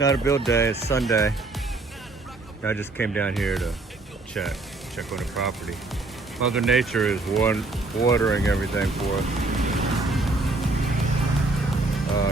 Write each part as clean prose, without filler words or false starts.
not a build day, it's Sunday. I just came down here to check on the property. Mother Nature is watering everything for us.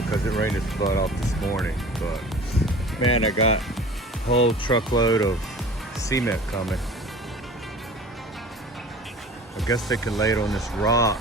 Because it rained its butt off this morning. But man, I got a whole truckload of cement coming. I guess they can lay it on this rock.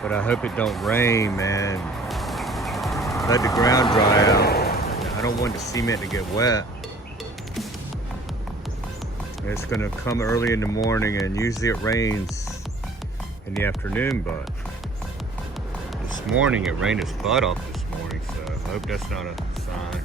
But I hope it don't rain, man. Let the ground dry out. I don't want the cement to get wet. It's gonna come early in the morning, and usually it rains in the afternoon, but this morning it rained its butt off this morning, so I hope that's not a sign.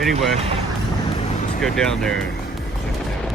Anyway, let's go down there and check it out.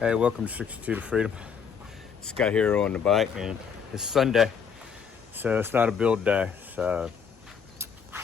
Hey, welcome to 62 to Freedom. Just got here on the bike, and it's Sunday, so it's not a build day. So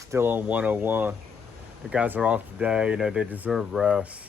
still on 101. The guys are off today. You know, they deserve rest.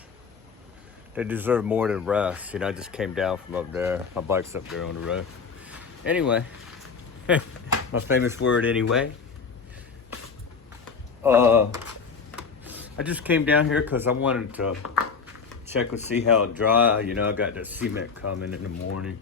They deserve more than rest. You know, I just came down from up there. My bike's up there on the road. Anyway, my famous word anyway. I just came down here because I wanted to check and see how dry. You know, I got that cement coming in the morning.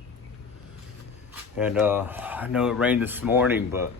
And I know it rained this morning, but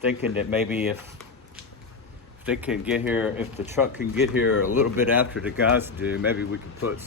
thinking that maybe if they can get here, if the truck can get here a little bit after the guys do, maybe we could put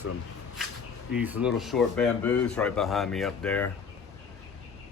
these little short bamboos right behind me up there.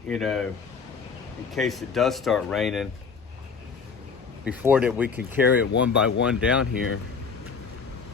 You know, in case it does start raining, before that we can carry it one by one down here.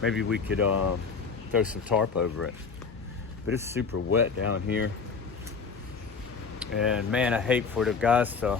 Maybe we could throw some tarp over it. But it's super wet down here. And man, I hate for the guys to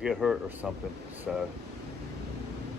get hurt or something. So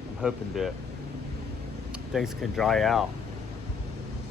I'm hoping that things can dry out.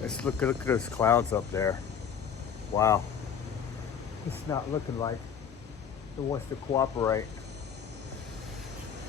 Let's look at those clouds up there. Wow. It's not looking like it wants to cooperate.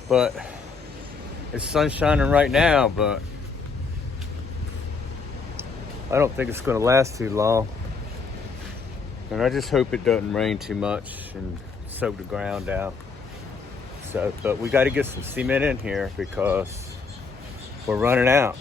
But it's sun shining right now, but I don't think it's going to last too long. And I just hope it doesn't rain too much and soak the ground down. So, but we got to get some cement in here because we're running out.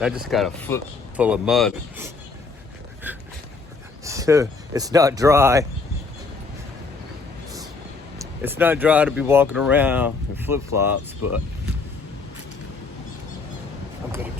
I just got a foot full of mud. So it's not dry. It's not dry to be walking around in flip-flops, but I'm gonna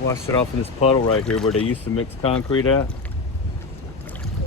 wash it off in this puddle right here where they used to mix concrete at.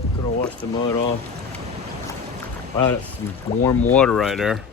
I'm gonna wash the mud off. Wow, that's some warm water right there.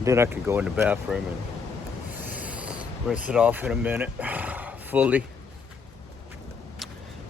Then I can go in the bathroom and rinse it off in a minute, fully.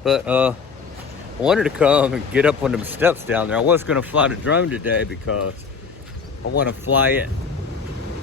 But I wanted to come and get up on them steps down there. I was gonna fly the drone today because I wanna fly it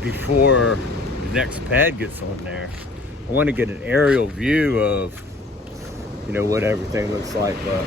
before the next pad gets on there. I wanna get an aerial view of, you know, what everything looks like, but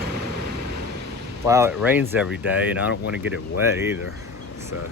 wow, it rains every day and I don't wanna get it wet either. So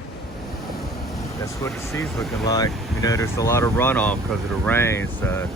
that's what the sea's looking like. You know, there's a lot of runoff because of the rain, so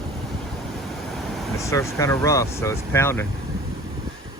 and the surf's kind of rough, so it's pounding.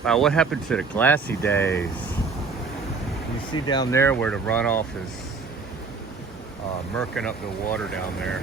Wow, what happened to the glassy days? You see down there where the runoff is murking up the water down there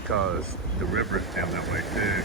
because the river is down that way too.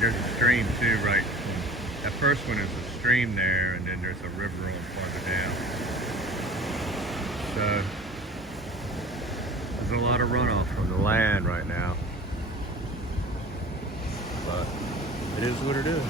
There's a stream too, right? That first one is a stream there, and then there's a river on farther down. So there's a lot of runoff from the land right now. But it is what it is.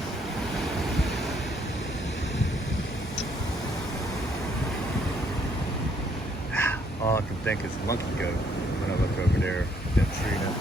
All I can think is monkey goat when I look over there at that tree now.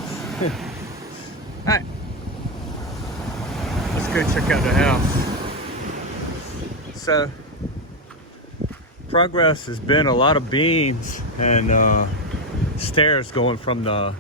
Alright, let's go check out the house. So, progress has been a lot of beams and stairs going from the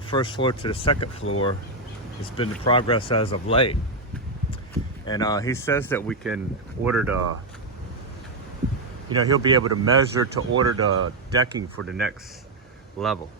first floor to the second floor. It's been the progress as of late. And he says that we can order the, you know, he'll be able to measure to order the decking for the next level.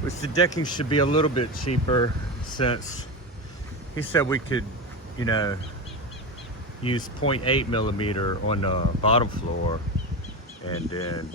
Which the decking should be a little bit cheaper, since he said we could, you know, use 0.8 millimeter on the bottom floor and then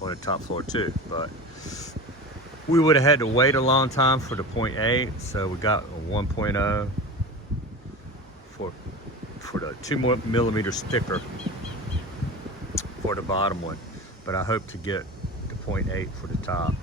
on the top floor too. But we would have had to wait a long time for the 0.8, so we got a 1.0 for the 2 millimeter sticker for the bottom one. But I hope to get the 0.8 for the top.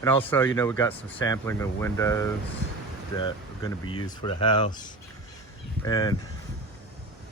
And also, you know, we got some sampling of windows that are going to be used for the house. And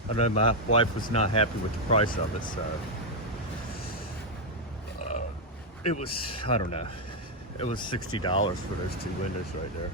I know my wife was not happy with the price of it, so it was, I don't know, it was $60 for those 2 windows right there.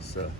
So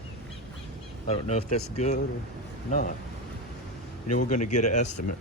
I don't know if that's good or not. You know, we're going to get an estimate.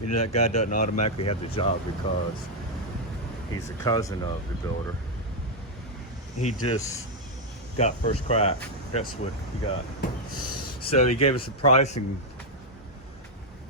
You know, that guy doesn't automatically have the job because he's a cousin of the builder. He just got first crack. That's what he got. So he gave us a price and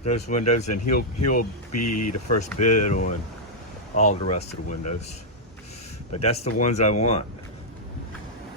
those windows, and he'll be the first bid on all the rest of the windows. But that's the ones I want.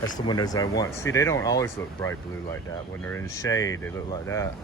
That's the windows I want. See, they don't always look bright blue like that. When they're in the shade, they look like that.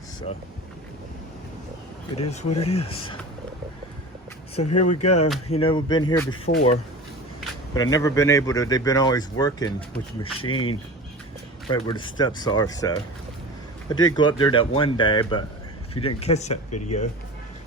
So it is what it is. So here we go. You know, we've been here before, but I've never been able to, they've been always working with the machine right where the steps are. So I did go up there that one day, but if you didn't catch that video,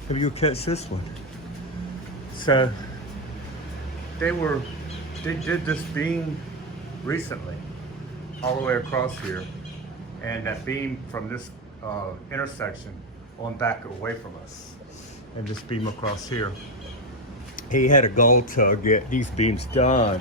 maybe you'll catch this one. So they did this beam recently, all the way across here. And that beam from this intersection on back away from us, and this beam across here. He had a goal to get these beams done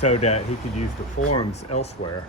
so that he could use the forms elsewhere.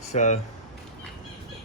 So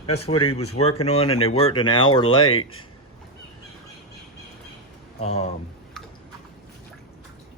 that's what he was working on, and they worked an hour late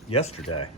yesterday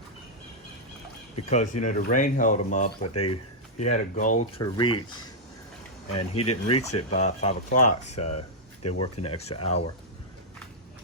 because, you know, the rain held him up, but he had a goal to reach and he didn't reach it by 5 o'clock, so they worked an extra hour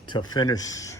to finish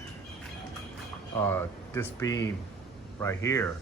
this beam right here,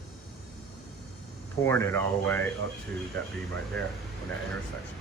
pouring it all the way up to that beam right there on that intersection.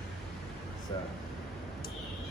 So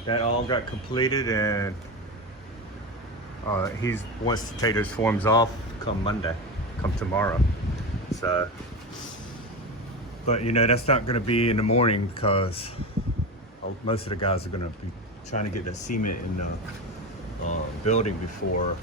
that all got completed, and he wants to take those forms off come tomorrow. So, but you know, that's not going to be in the morning because most of the guys are going to be trying to get the cement in the building before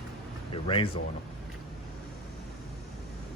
it rains on them.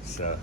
So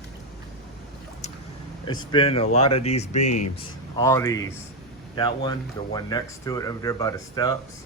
it's been a lot of these beams, all these, that one, the one next to it over there by the steps,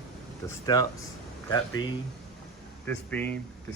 that beam, this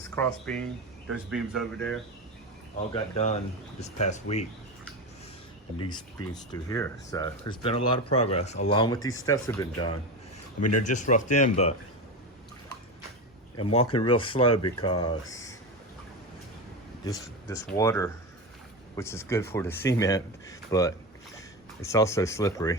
cross beam, those beams over there, all got done this past week. And these beams through here. So there's been a lot of progress along with these steps have been done. I mean, they're just roughed in, but I'm walking real slow because this water, which is good for the cement, but it's also slippery.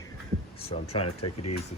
So I'm trying to take it easy.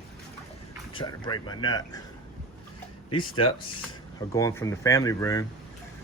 I'm trying to break my neck. These steps are going from the family room,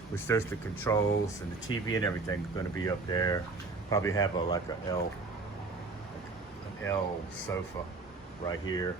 which there's the controls and the TV and everything going to be up there. Probably have an L sofa right here.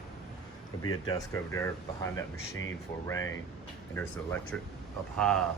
There'll be a desk over there behind that machine for rain. And there's the electric up high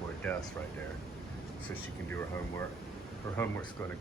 for a desk right there, so she can do her homework. Her homework's going to,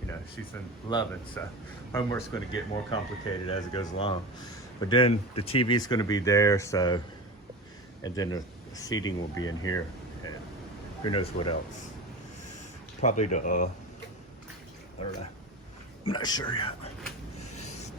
you know, she's in 11, so homework's going to get more complicated as it goes along. But then the TV's going to be there, so, and then the seating will be in here, and who knows what else. Probably the, I don't know, I'm not sure yet.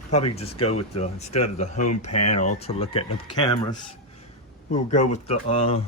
Probably just go with the, instead of the home panel to look at the cameras, we'll go with the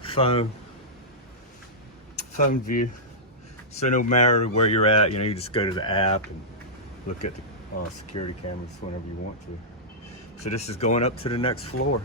phone view. So no matter where you're at, you know, you just go to the app and look at the security cameras whenever you want to. So this is going up to the next floor.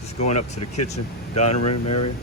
Just going up to the kitchen, dining room area.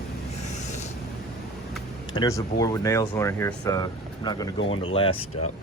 And there's a board with nails on it here, so I'm not going to go on the last step.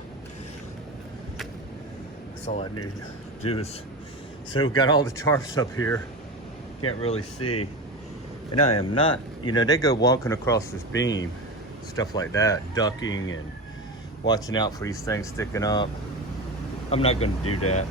That's all I need to do is So we've got all the tarps up here. Can't really see. And I am not, you know, they go walking across this beam, stuff like that, ducking and watching out for these things sticking up. I'm not gonna do that.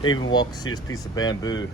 They even walk, see this piece of bamboo,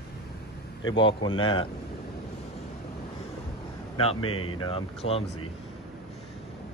they walk on that. Not me, you know, I'm clumsy.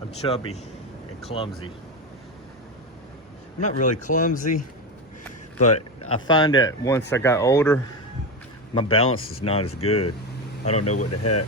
I'm chubby and clumsy. I'm not really clumsy, but I find that once I got older, my balance is not as good. I don't know what the heck.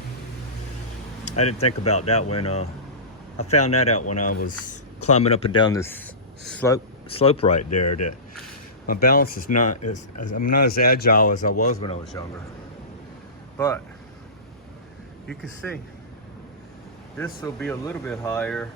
I didn't think about that when, I found that out when I was climbing up and down this slope right there, that my balance is not I'm not as agile as I was when I was younger. But you can see this will be a little bit higher,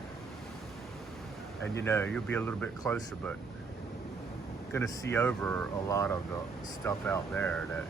and you know, you'll be a little bit closer, but gonna see over a lot of the stuff out there that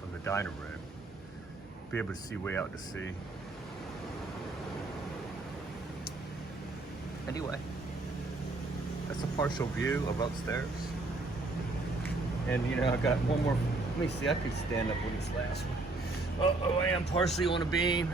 from the dining room. Be able to see way out to sea. Anyway, that's a partial view of upstairs. And you know, I got one more. Let me see, I could stand up with this last one. Uh-oh, I am partially on a beam.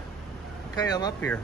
Okay, I'm up here.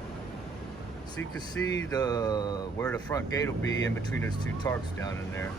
So you can see where the front gate will be in between those two tarps down in there.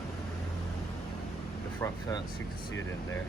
The front fence, you can see it in there.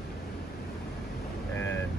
And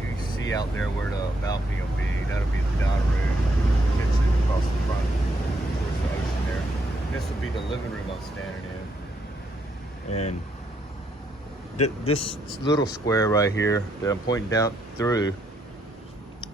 you see out there where the balcony will be. That'll be the dining room, kitchen across the front towards the ocean there. This will be the living room I'm standing in. And this little square right here that I'm pointing down through,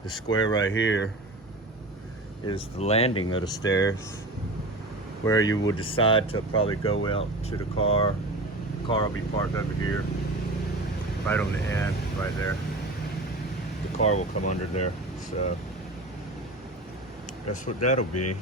the square right here, is the landing of the stairs, where you will decide to probably go out to the car. The car will be parked over here, right on the end, right there. The car will come under there. So that's what that'll be.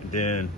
And then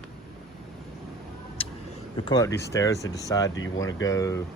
you'll come up these stairs and decide, do you want to go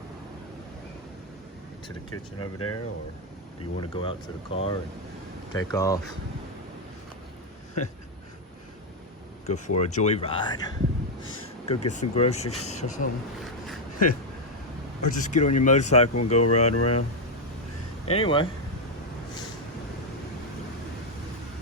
to the kitchen over there, or do you want to go out to the car and take off? Go for a joyride. Go get some groceries or something. Or just get on your motorcycle and go ride around. Anyway,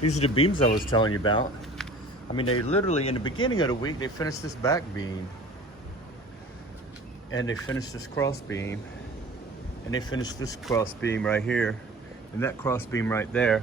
these are the beams I was telling you about. I mean, they literally, in the beginning of the week, they finished this back beam. And they finished this cross beam. And they finished this cross beam right here. And that cross beam right there.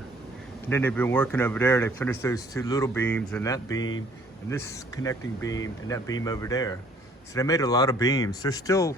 And then they've been working over there. They finished those two little beams and that beam and this connecting beam and that beam over there. So they made a lot of beams. There's still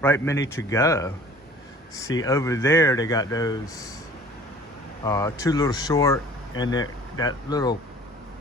right many to go. See, over there they got those two little short, and that little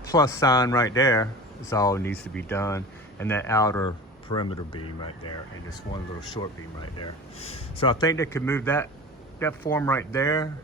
plus sign right there is all needs to be done. And that outer perimeter beam right there, and this one little short beam right there. So I think they could move that form right there,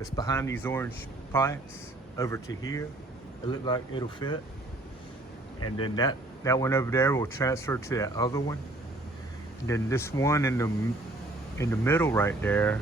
it's behind these orange pipes, over to here. It looks like it'll fit. And then that one over there will transfer to that other one. And then this one in the middle right there,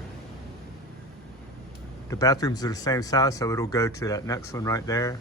the bathrooms are the same size, so it'll go to that next one right there,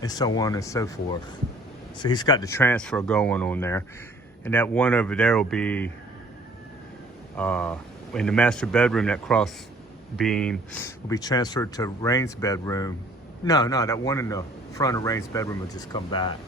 and so on and so forth. So he's got the transfer going on there. And that one over there will be in the master bedroom. That cross beam will be transferred to Rain's bedroom. No, that one in the front of Rain's bedroom will just come back.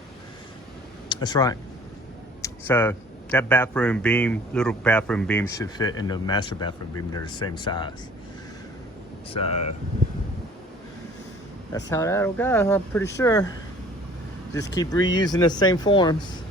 That's right. So that bathroom beam, little bathroom beam, should fit in the master bathroom beam. They're the same size. So that's how that'll go, I'm pretty sure. Just keep reusing the same forms.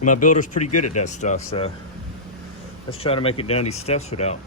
My builder's pretty good at that stuff, so let's try to make it down these steps without.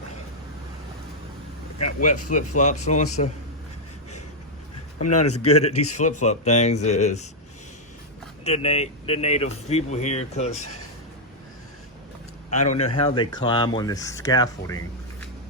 Got wet flip-flops on, so I'm not as good at these flip-flop things as the native people here, because I don't know how they climb on this scaffolding.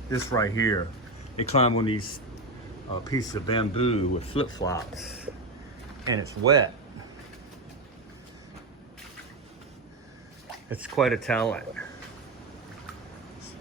This right here, they climb on these pieces of bamboo with flip-flops, and it's wet. It's quite a talent.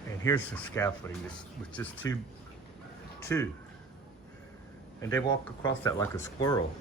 And here's the scaffolding with just two. And they walk across that like a squirrel.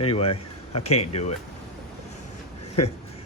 Anyway, I can't do it.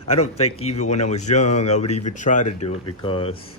I don't think even when I was young I would even try to do it because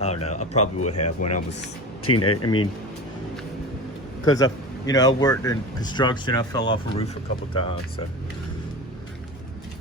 I don't know. I probably would have when I was teenage. I mean, because I worked in construction. I fell off a roof a couple times, so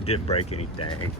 didn't break anything.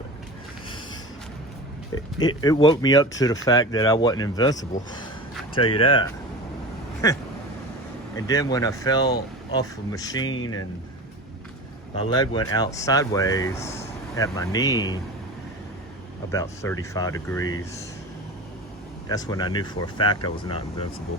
But it woke me up to the fact that I wasn't invincible. I'll tell you that. And then when I fell off a machine and my leg went out sideways at my knee, about 35 degrees. That's when I knew for a fact I was not invincible,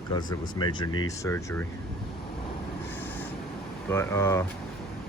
because it was major knee surgery. But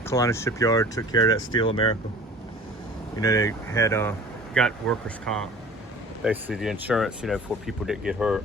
Kalana Shipyard took care of that Steel America. They had got workers' comp, basically the insurance, for people that get hurt.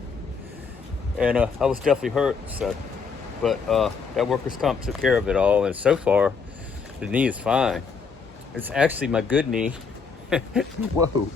And I was definitely hurt, so. But that workers' comp took care of it all, and so far, the knee is fine. It's actually my good knee. Whoa.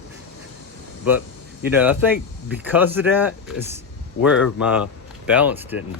But, I think because of that is where my balance didn't.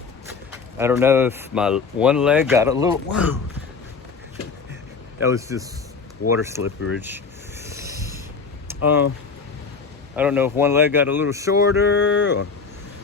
I don't know if my one leg got a little, whoa. That was just water slipperage. I don't know if one leg got a little shorter or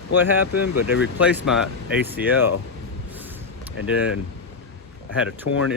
what happened, but they replaced my ACL. And then I had a torn, they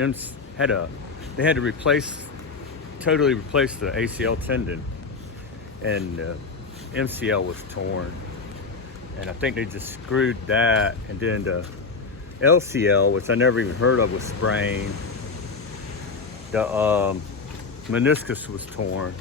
had to totally replace the ACL tendon. And MCL was torn. And I think they just screwed that. And then the LCL, which I never even heard of, was sprained. The meniscus was torn.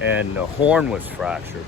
And the horn was fractured.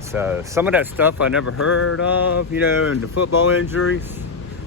So some of that stuff I never heard of, and the football injuries.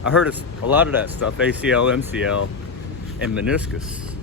I heard a lot of that stuff, ACL, MCL, and meniscus.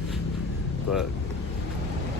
But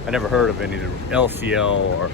I never heard of any of the LCL or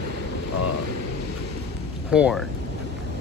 horn,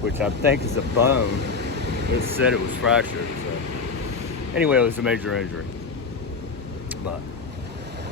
which I think is a bone. It said it was fractured. So anyway, it was a major injury. But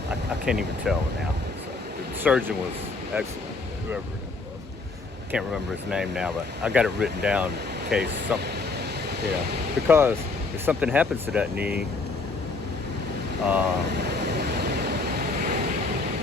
I can't even tell now. So the surgeon was excellent, whoever it was. I can't remember his name now, but I got it written down in case something. Because if something happens to that knee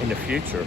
in the future,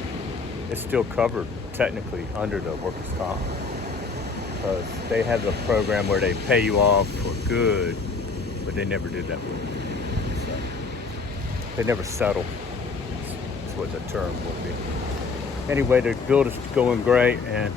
it's still covered technically under the workers' comp, because they have a program where they pay you off for good, but they never did that with me. So they never settle. That's what the term would be. Anyway, the build is going great, and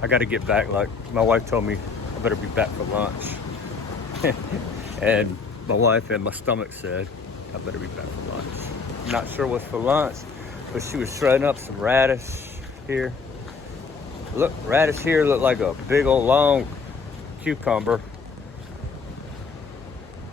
I got to get back. Like my wife told me, I better be back for lunch. And my wife and my stomach said, I better be back for lunch. I'm not sure what's for lunch, but she was shredding up some radish here. Look, radish here looked like a big old long cucumber.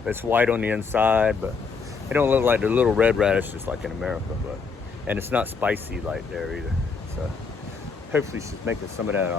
It's white on the inside, but it don't look like the little red radishes like in America. And it's not spicy like there either. So hopefully she's making some of that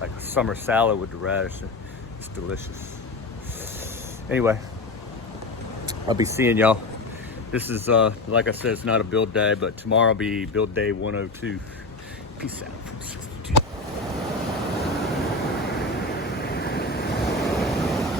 like a summer salad with the radish. It's delicious. Anyway, I'll be seeing y'all. This is, like I said, it's not a build day, but tomorrow will be build day 102. Peace out from 62.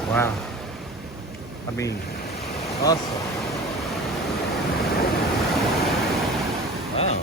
Wow. I mean, awesome. Wow.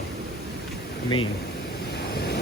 I mean,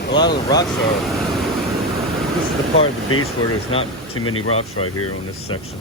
a lot of the rocks are, this is the part of the beach where there's not too many rocks right here on this section.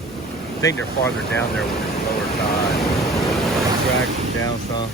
I think they're farther down there with it's lower tide. Drag them down some.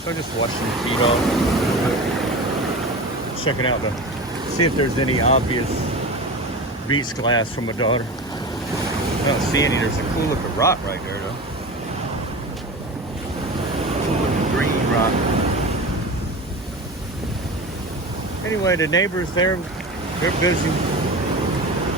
So I'm just washing the feet off. Checking out see if there's any obvious beach glass from my daughter. I don't see any. There's a cool looking rock right there though. Cool looking green rock. Anyway, the neighbors they're busy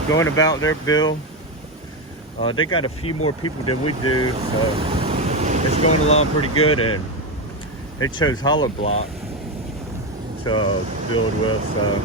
going about their bill. They got a few more people than we do, so it's going along pretty good, and they chose hollow block to build with, so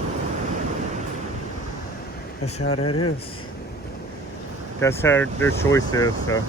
that's how that is. That's how their choice is, so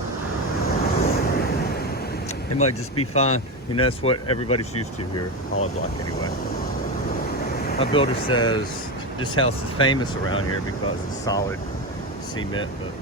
it might just be fine. That's what everybody's used to here, hollow block anyway. My builder says This house is famous around here because it's solid cement, but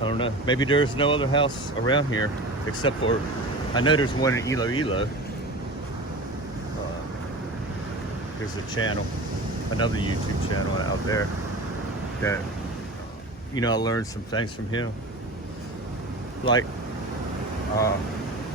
I don't know. Maybe there's no other house around here except for, I know there's one in Iloilo. There's a channel, another YouTube channel out there that, you know, I learned some things from him. Like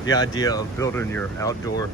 the idea of building your outdoor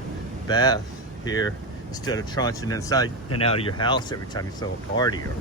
bath here instead of trunching inside and out of your house every time you throw a party or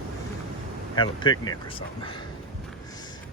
have a picnic or something.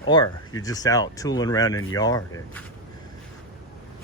Or you're just out tooling around in the yard and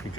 you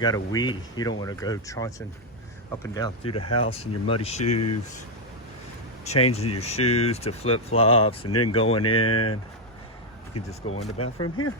gotta wee. You don't want to go trunching up and down through the house in your muddy shoes, changing your shoes to flip-flops and then going in. You can just go in the bathroom here,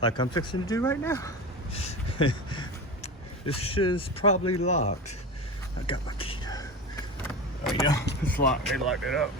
like I'm fixing to do right now. This is probably locked. I got my key. Oh yeah, it's locked. They locked it up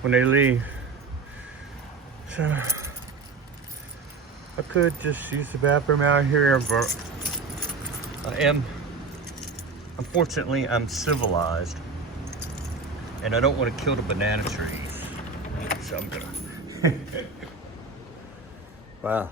when they leave. So I could just use the bathroom out here, but unfortunately, I'm civilized and I don't want to kill the banana trees. So I'm gonna. Wow.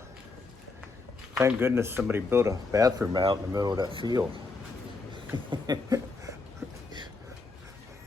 Thank goodness somebody built a bathroom out in the middle of that field.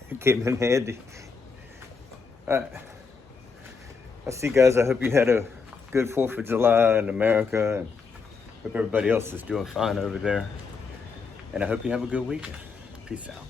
It came in handy. I see, guys, I hope you had a good 4th of July in America, and hope everybody else is doing fine over there. And I hope you have a good weekend. Peace out.